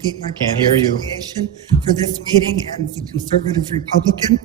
state my Can't hear you. affiliation for this meeting as a conservative Republican.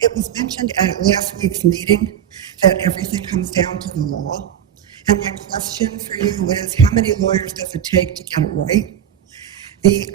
It was mentioned at last week's meeting that everything comes down to the law. And my question for you is, how many lawyers does it take to get it right? The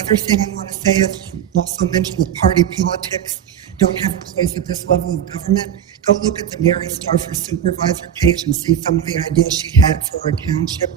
other thing I want to say is, you also mentioned that party politics don't have a place at this level of government. Go look at the Mary Starfer supervisor page and see some of the ideas she had for our township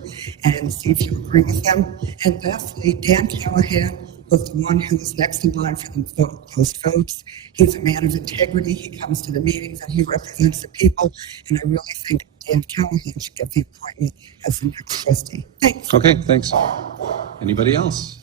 and see if you agree with them. And lastly, Dan Callahan was the one who was next in line for the post votes. He's a man of integrity. He comes to the meetings and he represents the people. And I really think Dan Callahan should get the appointment as the next trustee. Thanks. Okay, thanks. Anybody else?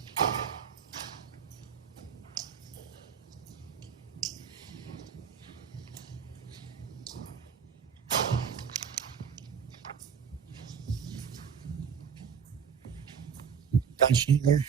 Don Schindler.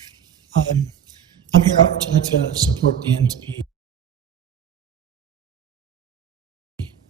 I'm here tonight to support the NP,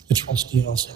the trustee also.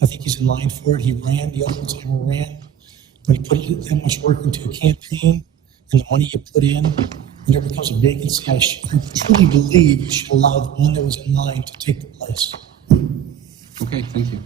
I think he's in line for it. He ran, the other ones never ran. When he put that much work into a campaign and the money you put in, and there becomes a vacancy, I truly believe you should allow the one that was in line to take the place. Okay, thank you.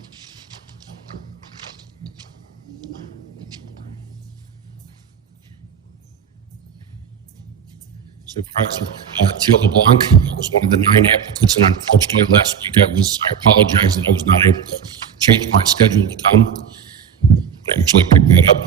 Supervisor Teal LeBlanc. I was one of the 9 applicants, and unfortunately last week I apologize that I was not able to change my schedule to come. I actually picked that up.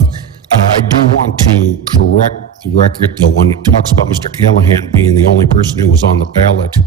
I do want to correct the record, though, when it talks about Mr. Callahan being the only person who was on the ballot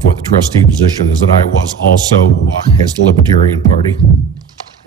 for the trustee position, is that I was also as the Libertarian Party.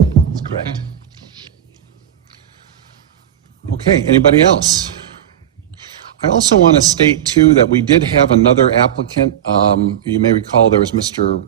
That's correct. Okay, anybody else? I also want to state, too, that we did have another applicant. You may recall there was Mr.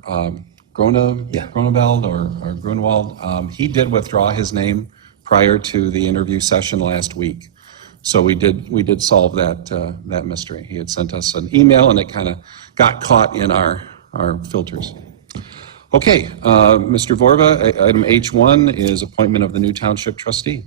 Groneveld or Grunwald. He did withdraw his name prior to the interview session last week. So we did solve that mystery. He had sent us an email, and it kind of got caught in our filters. Okay, Mr. Vorba, item H1 is appointment of the new township trustee.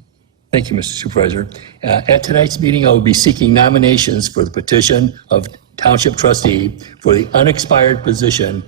Thank you, Mr. Supervisor. At tonight's meeting, I will be seeking nominations for the petition of Township Trustee for the unexpired position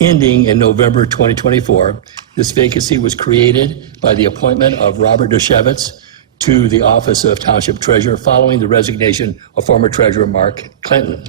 ending in November 2024. This vacancy was created by the appointment of Robert Dershowitz to the office of Township Treasurer following the resignation of former Treasurer Mark Clinton.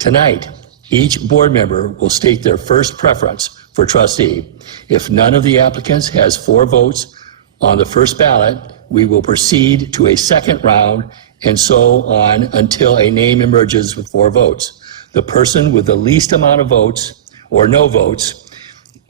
Tonight, each board member will state their first preference for trustee. If none of the applicants has 4 votes on the first ballot, we will proceed to a second round and so on until a name emerges with 4 votes. The person with the least amount of votes or no votes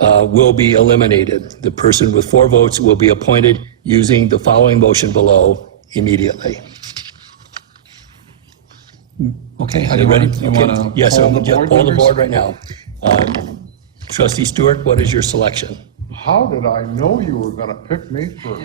will be eliminated. The person with 4 votes will be appointed using the following motion below immediately. Okay, Are you ready? You want to Yes, poll so the board poll the members? board right now. Trustee Stewart, what is your selection? How did I know you were going to pick me first?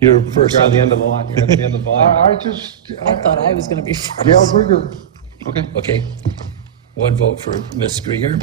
You're first. You're on the end of the line. You're at the end of the line. I thought I was going to be first. Gail Grieger. Okay. Okay. 1 vote for Ms. Grieger.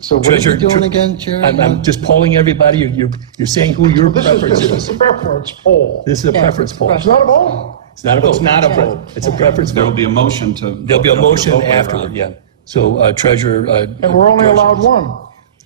So what are you doing again, Chair? I'm just polling everybody. You're saying who your preference This is. is a preference poll. This is a preference poll. It's not a vote. It's not a vote. It's not a vote. It's a preference There will vote. be a motion to. There'll be a motion vote later afterward, on. yeah. So Treasurer. And we're only allowed one.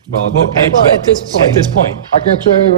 Well, Well, at this point. At this point. I can't say,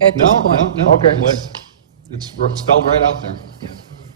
At this point. no. okay. It's spelled right out there.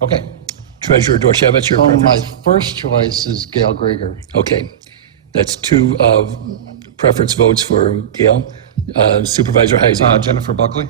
Okay. Treasurer Dorshevitz, your So my preference? first choice is Gail Grieger. Okay. That's 2 preference votes for Gail. Supervisor Heising. Jennifer Buckley.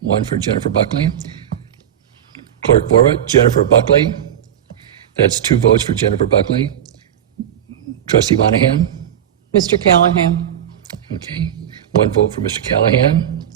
1 for Jennifer Buckley. Clerk Vorba, Jennifer Buckley. That's 2 votes for Jennifer Buckley. Trustee Monahan. Mr. Callahan. Okay. 1 vote for Mr. Callahan.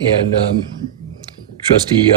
And Trustee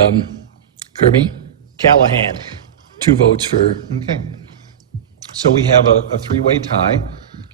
Kirby. Callahan. 2 votes for. Okay. So we have a 3-way tie.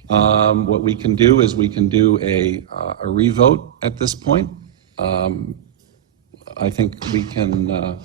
What we can do is we can do a revote at this point. I think we can,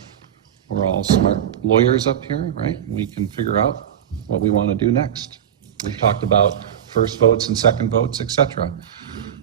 we're all smart lawyers up here, right? We can figure out what we want to do next. We've talked about first votes and second votes, et cetera.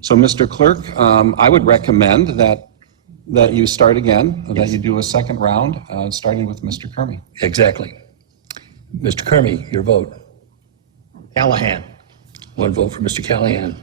So, Mr. Clerk, I would recommend that you start again, that you do a second round, starting with Mr. Kermy. Exactly. Mr. Kermy, your vote. Callahan. One vote for Mr. Callahan.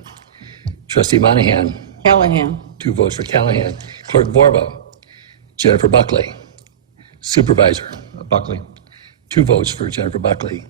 Trustee Monahan, Callahan. 2 votes for Callahan. Clerk Borba, Jennifer Buckley. Supervisor, Buckley. 2 votes for Jennifer Buckley.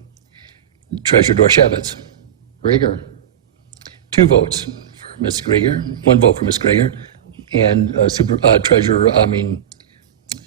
Treasurer Dorshevitz, Grieger. 2 votes for Ms. Grieger, 1 vote for Ms. Grieger, and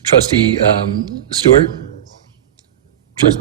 Trustee Stewart. Just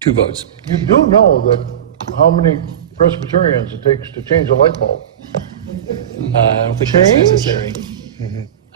2 votes. You do know that how many Presbyterians it takes to change a light bulb? I don't think that's necessary.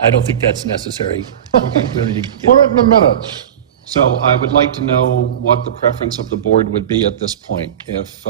I don't think that's necessary. We don't need to get- Put it in the minutes. So I would like to know what the preference of the board would be at this point. If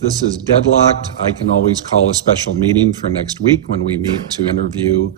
this is deadlocked, I can always call a special meeting for next week when we meet to interview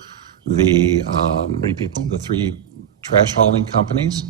the 3 people. the 3 trash hauling companies.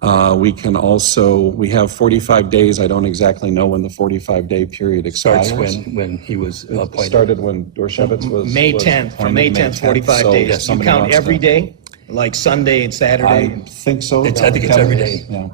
We have 45 days. I don't exactly know when the 45-day period expires. Starts when he was It appointed. started when Dorshevitz was. May was 10th, from May appointed 10th, 45 So days. if You somebody count wants every to- day, like Sunday and Saturday? I think so. I think it's every day. Yeah.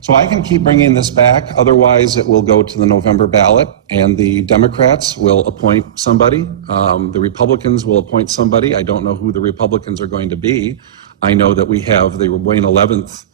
So I can keep bringing this back, otherwise it will go to the November ballot, and the Democrats will appoint somebody. The Republicans will appoint somebody. I don't know who the Republicans are going to be. I know that we have the Wayne 11th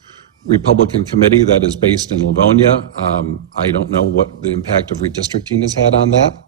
Republican Committee that is based in Livonia. I don't know what the impact of redistricting has had on that.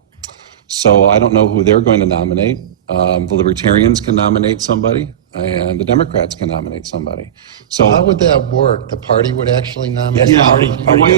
So I don't know who they're going to nominate. The Libertarians can nominate somebody, and the Democrats can nominate somebody. So How would that work? The party would actually nominate? Yes. yeah, Party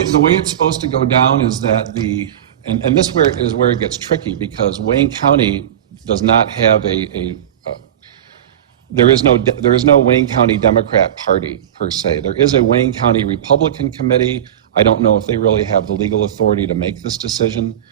the way it's supposed to go down is that and this is where it gets tricky, because Wayne County does not have there is no Wayne County Democrat Party per se. There is a Wayne County Republican Committee. I don't know if they really have the legal authority to make this decision.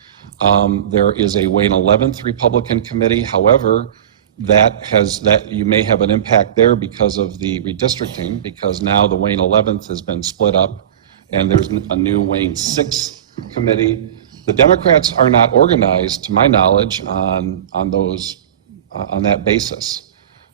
There is a Wayne 11th Republican Committee. However, that you may have an impact there because of the redistricting, because now the Wayne 11th has been split up and there's a new Wayne 6th committee. The Democrats are not organized, to my knowledge, on that basis.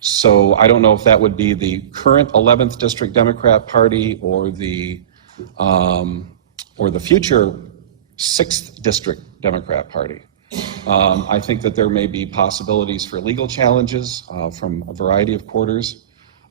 So I don't know if that would be the current 11th District Democrat Party or the future 6th District Democrat Party. I think that there may be possibilities for legal challenges from a variety of quarters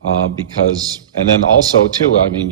and then also too, I mean,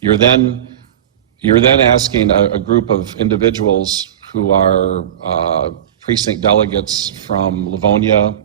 you're then asking a group of individuals who are precinct delegates from Livonia,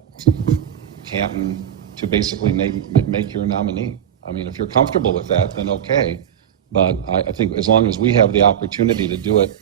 Canton, to basically make your nominee. I mean, if you're comfortable with that, then okay. But I think as long as we have the opportunity to do it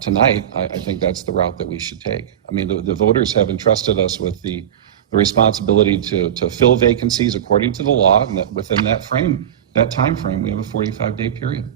tonight, I think that's the route that we should take. I mean, the voters have entrusted us with the responsibility to fill vacancies according to the law, and that within that time frame, we have a 45-day period.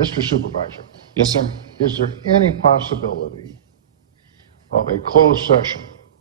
Mr. Supervisor, Yes, sir. is there any possibility of a closed session?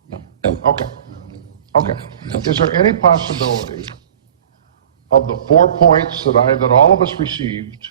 No. Okay. Okay. Is there any possibility of the 4 points that all of us received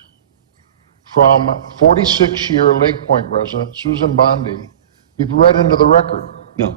from 46-year Lake Point resident Susan Bondi be read into the record? No.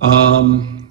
I'm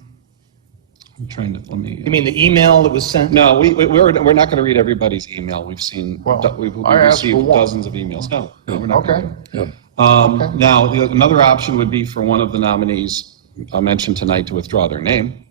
trying to, let me. You mean the email that was sent? No, we're not going to read everybody's email. We've seen, Well, we've I asked for received one. dozens of emails. No, we're not Okay. going to. Okay. Now, another option would be for one of the nominees mentioned tonight to withdraw their name.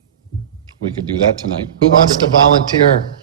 We could do that tonight. Who wants to volunteer?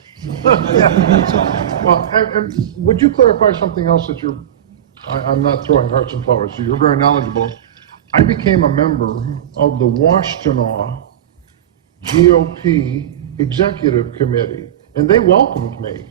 Well, and would you clarify something else that I'm not throwing hearts and flowers, so you're very knowledgeable. I became a member of the Washtenaw GOP Executive Committee, and they welcomed me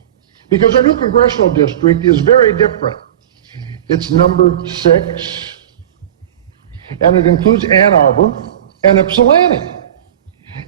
because our new congressional district is very different. It's number 6, and it includes Ann Arbor and Ypsilanti.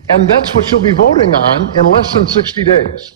And that's what you'll be voting on in less than 60 days.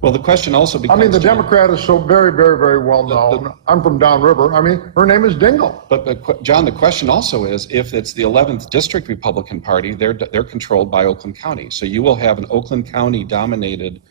Well, the question also becomes. I mean, the Democrat is so very, very, very well known. I'm from downriver. I mean, her name is Dingle. But John, the question also is, if it's the 11th District Republican Party, they're controlled by Oakland County. So you will have an Oakland County-dominated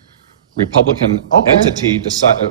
Republican entity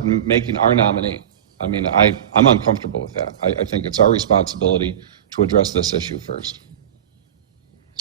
making our nominee. I mean, I'm uncomfortable with that. I think it's our responsibility to address this issue first.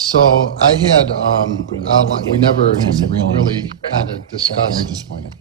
So I had, outlined, we never really kind of discussed. disappointed.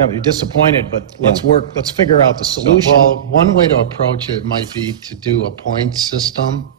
Yeah, you're disappointed, but let's figure out the solution. Well, one way to approach it might be to do a point system,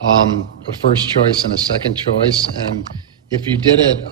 a first choice and a second choice. And if you did it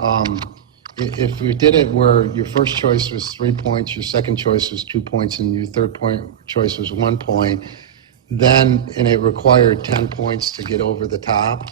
where your first choice was 3 points, your second choice was 2 points, and your third choice was 1 point, then, and it required 10 points to get over the top,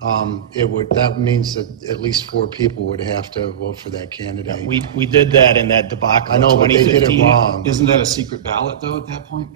that means that at least 4 people would have to vote for that candidate. We did that in that debacle I in know, but they 2015. did it wrong. Isn't that a secret ballot, though, at that point?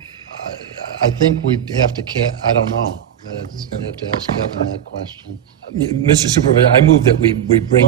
I think we'd have to, I don't know. I'd have to ask Kevin that question. Mr. Supervisor, I move that we bring,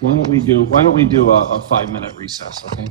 Why don't we do a 5-minute recess, okay?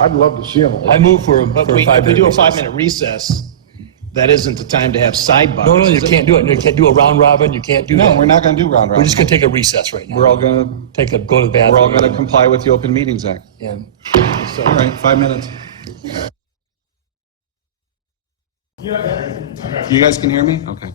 I'd love to see them. I move for But a if 5-minute we do a recess. 5-minute recess, that isn't the time to have sidebars. No, you is it? can't do it. You can't do a round robin. You can't do that. No, we're not going to do round We're robin. just going to take a recess right now. We're all going to, Go to the bathroom. we're all going to comply with the Open Meetings Act. Yeah. All right, 5 minutes. You guys can hear me? Okay.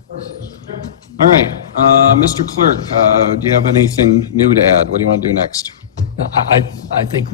All right, Mr. Clerk, do you have anything new to add? What do you want to do next? I think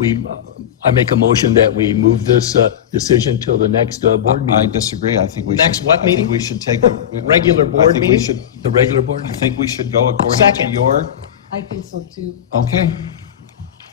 I make a motion that we move this decision till the next board I meeting. disagree. I think we should. Next what I think meeting? we should take. Regular board I think meeting? we should. The regular board? I think we should go according to Second. your. I think so too. Okay.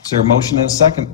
Is there a motion and a second?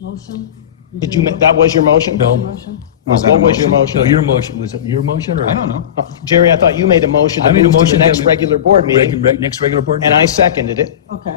Motion? Did you, that was your motion? No. Motion? Was that a What was your No, motion? your motion. Was it your motion or? I don't know. Jerry, I thought you made a motion I to made a move to the motion next that we- regular board meeting, Next regular board? and I seconded it. Okay.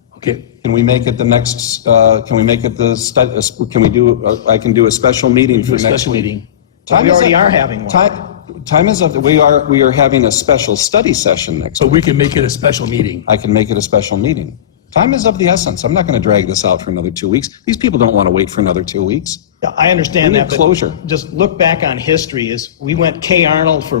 Okay. Can we make it the next, can we make it can we do, I can do a special meeting Do for a next special week? meeting. Time We is already up. are having one. Time is up. We are having a special study session next So week. we can make it a special meeting. I can make it a special meeting. Time is of the essence. I'm not going to drag this out for another 2 weeks. These people don't want to wait for another 2 weeks. Yeah, I understand We that, need but closure. just look back on history. We went Kay Arnold for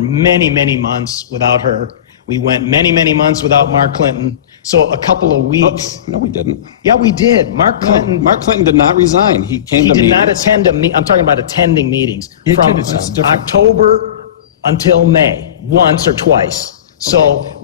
many, many months without her. We went many, many months without Mark Clinton. So a couple of weeks. No, we didn't. Yeah, we did. Mark Clinton, Mark Clinton did not resign. He came he to did meetings. not attend I'm talking about attending meetings. He From attended some. That's different. October until May, once or twice. So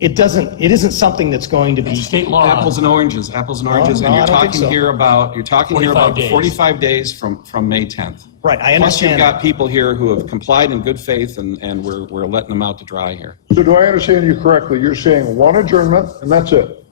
it isn't something that's going to be. State law. Apples and oranges, no, and I you're don't think talking so. here about 45 days. 45 days from May 10th. Right, I Plus, you've understand. got people here who have complied in good faith, and we're letting them out to dry here. So do I understand you correctly? You're saying one adjournment and that's it?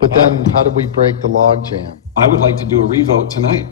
But then how do we break the logjam? I would like to do a revote tonight.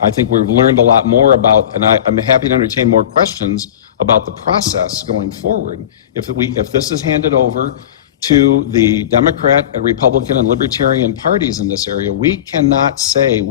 I think we've learned a lot more about, and I'm happy to entertain more questions about the process going forward. If this is handed over to the Democrat, Republican, and Libertarian parties in this area, we cannot say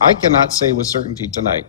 I cannot say with certainty tonight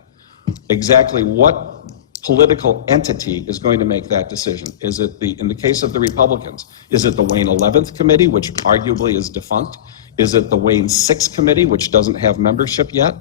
exactly what political entity is going to make that decision. Is it in the case of the Republicans, is it the Wayne 11th Committee, which arguably is defunct? Is it the Wayne 6th Committee, which doesn't have membership yet?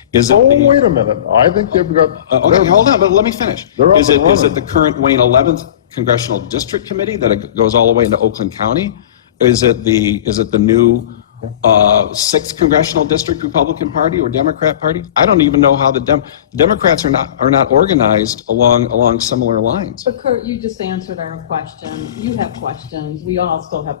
Is it Oh, the, wait a minute. I think they've got. okay, hold on, but let me finish. They're up Is and it running. the current Wayne 11th Congressional District Committee that it goes all the way into Oakland County? Is it the new 6th Congressional District Republican Party or Democrat Party? I don't even know how the Democrats are not organized along similar lines. But Kurt, you just answered our question. You have questions. We all still have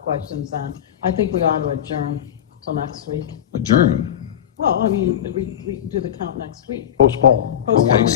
questions then. I think we ought to adjourn till next week. Adjourn. Well, I mean, we do the count next week. Postpone. Okay,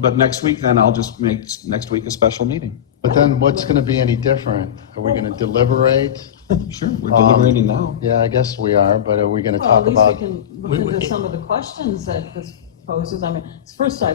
but next week then I'll just make next week a special meeting. But then what's going to be any different? Are we going to deliberate? Sure, we're deliberating now. Yeah, I guess we are, but are we going to Well, at talk least we about? can look into some of the questions that this poses. I mean, it's first I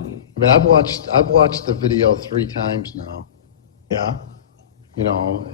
mean, I've watched the video 3 times now. Yeah. You know,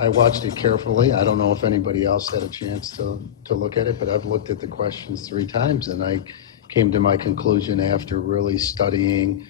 I watched it carefully. I don't know if anybody else had a chance to look at it, but I've looked at the questions 3 times, and I came to my conclusion after really studying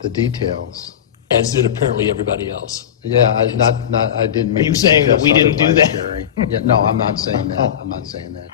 the details. As did apparently everybody else. Yeah, I didn't make. Are you saying that we didn't do suggest that? otherwise, Jerry. Yeah, no, I'm not saying that. I'm not saying that.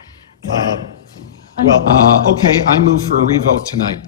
Well, Okay, I move for a revote tonight.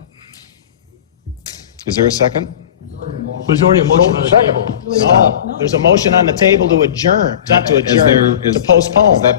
Is there a second? There's already a motion on the Second. table. No, there's a motion on the table to adjourn, not to Is adjourn, there- to Has postpone. that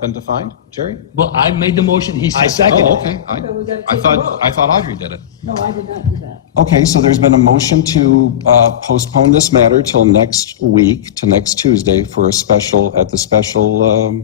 been defined, Jerry? Well, I made the motion, he I seconded. second Oh, it. okay. we gotta I take a thought, vote. I thought Audrey did it. No, I did not do that. Okay, so there's been a motion to postpone this matter till next week, to next Tuesday, for a special, at the special Is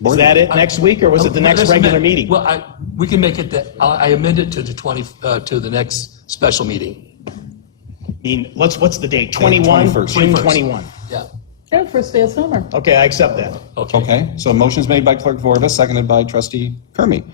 board. that it next week, or was it the next Let's regular amend- meeting? Well, we can make it, I amend it to the to the next special meeting. I mean, what's the date? 21? 21st. June 21. Yeah. Yeah, first day of summer. Okay, I accept that. Okay, so a motion's made by Clerk Vorba, seconded by Trustee Kermy.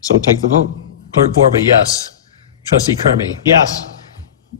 So take the vote. Clerk Vorba, yes. Trustee Kermy. Yes.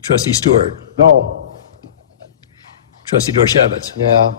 Trustee Stewart. No. Trustee Dorchevitz. Yeah.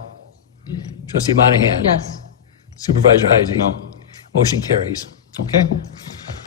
Trustee Monahan. Yes. Supervisor Heisey. No. Motion carries. Okay.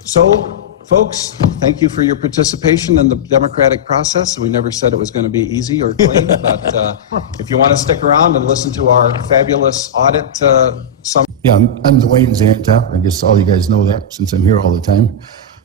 So, folks, thank you for your participation in the democratic process. We never said it was going to be easy or clean, but if you want to stick around and listen to our fabulous audit Yeah, I'm Dwayne Zanta. I guess all you guys know that since I'm here all the time.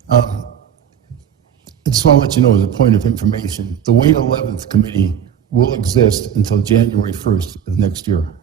I just want to let you know as a point of information, the Wayne 11th Committee will exist until January 1st of next year,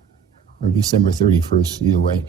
or December 31st, either way.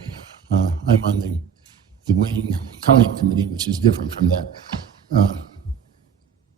I'm on the Wayne County Committee, which is different from that.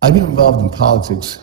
I've been involved in politics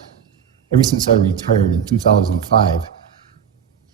ever since I retired in 2005,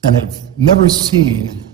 and I've never seen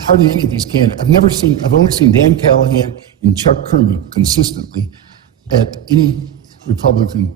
hardly any of these candidates. I've only seen Dan Callahan and Chuck Kermy consistently at any Republican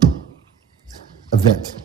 event.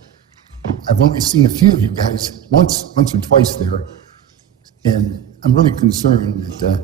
I've only seen a few of you guys once or twice there, and I'm really concerned that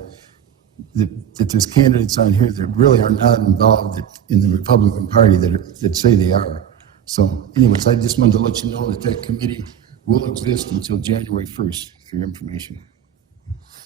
there's candidates on here that really are not involved in the Republican Party that say they are. So anyways, I just wanted to let you know that committee will exist until January 1st, for your information.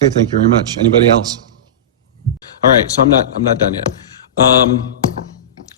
Okay, thank you very much. Anybody else? All right, so I'm not done yet.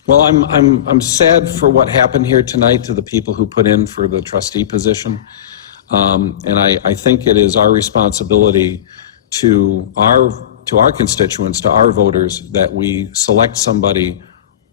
Well, I'm sad for what happened here tonight to the people who put in for the trustee position. And I think it is our responsibility to our constituents, to our voters, that we select somebody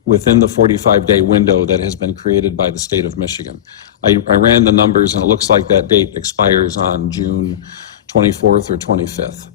within the 45-day window that has been created by the state of Michigan. I ran the numbers, and it looks like that date expires on June 24th or 25th.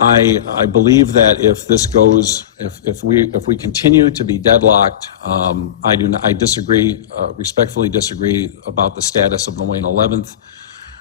I believe that if this goes, if we continue to be deadlocked, I disagree, respectfully disagree about the status of the Wayne 11th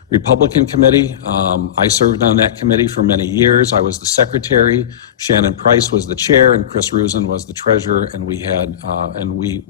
Republican Committee. I served on that committee for many years. I was the secretary. Shannon Price was the chair, and Chris Rusin was the treasurer. And we had we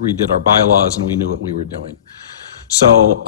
redid our bylaws, and we knew what we were doing. So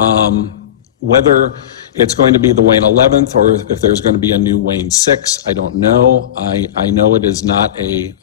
whether it's going to be the Wayne 11th or if there's going to be a new Wayne 6, I don't know. I know it is not a.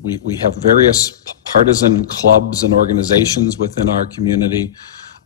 We have various partisan clubs and organizations within our community.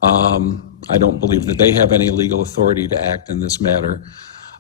I don't believe that they have any legal authority to act in this matter.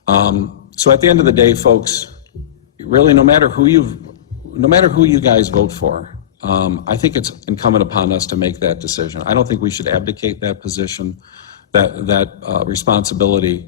So at the end of the day, folks, really, no matter who you guys vote for, I think it's incumbent upon us to make that decision. I don't think we should abdicate that position, that responsibility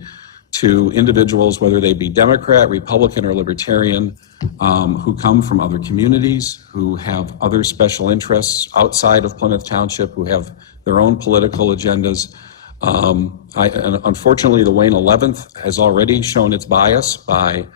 to individuals, whether they be Democrat, Republican, or Libertarian, who come from other communities, who have other special interests outside of Plymouth Township, who have their own political agendas. And unfortunately, the Wayne 11th has already shown its bias by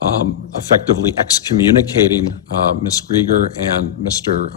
effectively excommunicating Ms. Grieger and Mr.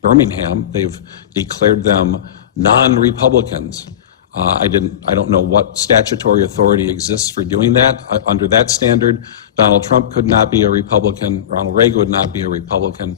Birmingham. They've declared them non-Republicans. I don't know what statutory authority exists for doing that. Under that standard, Donald Trump could not be a Republican, Ronald Reagan would not be a Republican.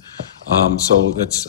So that's,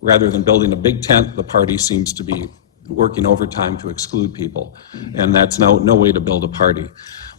rather than building a big tent, the party seems to be working overtime to exclude people. And that's no way to build a party.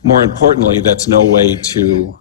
More importantly, that's no way to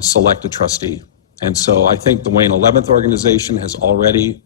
select a trustee. And so I think the Wayne 11th organization has already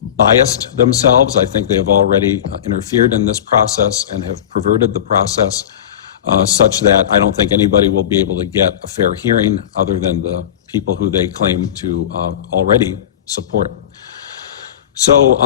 biased themselves. I think they have already interfered in this process and have perverted the process such that I don't think anybody will be able to get a fair hearing other than the people who they claim to already support. So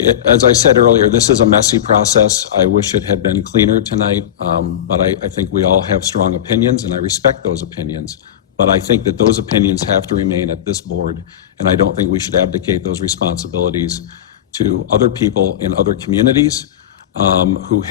as I said earlier, this is a messy process. I wish it had been cleaner tonight, but I think we all have strong opinions, and I respect those opinions. But I think that those opinions have to remain at this board, and I don't think we should abdicate those responsibilities to other people in other communities who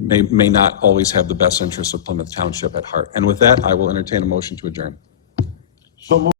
may not always have the best interests of Plymouth Township at heart. And with that, I will entertain a motion to adjourn. So